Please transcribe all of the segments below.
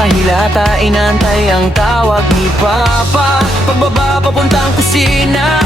nakahilata, inantay ang tawag ni Papa. Pagbaba papuntang kusina,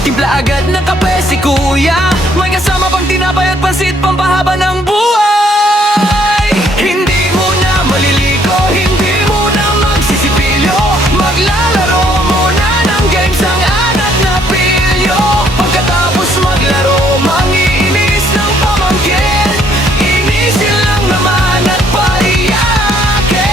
timpla agad ng kape si Kuya. May kasama pang tinapay at pansit, pampahaba ng buhay. Hindi mo na maliliko, hindi mo na magsisipilyo, maglalaro muna ng games ang anak na pilyo. Pagkatapos maglaro, mangiinis ng pamangkin, inisin lang naman at paiyakin.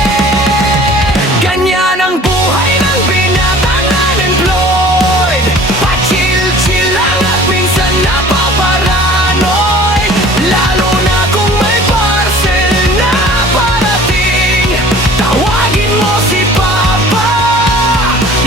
Ganyan ang buhay ng binatang unemployed, pa-chill-chill lang at minsan napaparanoid. Lalo na kung may parcel na parating, tawagin mo si Papa,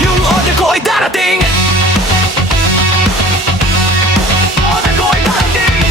yung order ko ay darating. Order ko ay darating.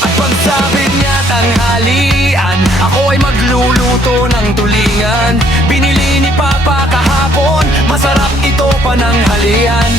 At pagsapit niya tanghalian, ako ay magluluto ng tulingan. Binili ni Papa kahapon, masarap ito pananghalian.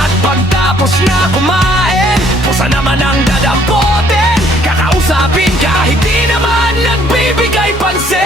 At pagtapos na kumain, pusa naman ang dadampotin, kakausapin kahit di naman nagbibigay pansin.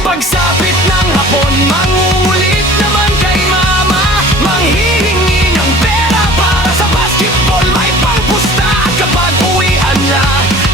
Pagsapit ng hapon, mangungulit naman kay Mama, manghihingi ng pera para sa basketball, may pangpusta. At kapag uwian na,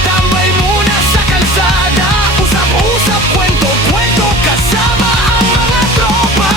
tambay muna sa kalsada, usap-usap, kwento-kwento kasama ang mga tropa.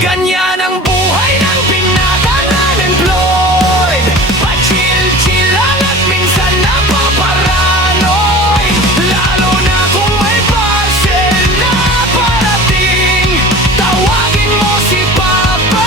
Ganyan ang buhay ng binatang unemployed, pa-chill-chill lang at minsan napaparanoid. Lalo na kung may parcel na parating, tawagin mo si Papa,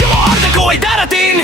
yung order ko ay darating.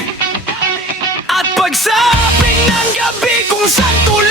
At pagsapit ng gabi kung saan tulog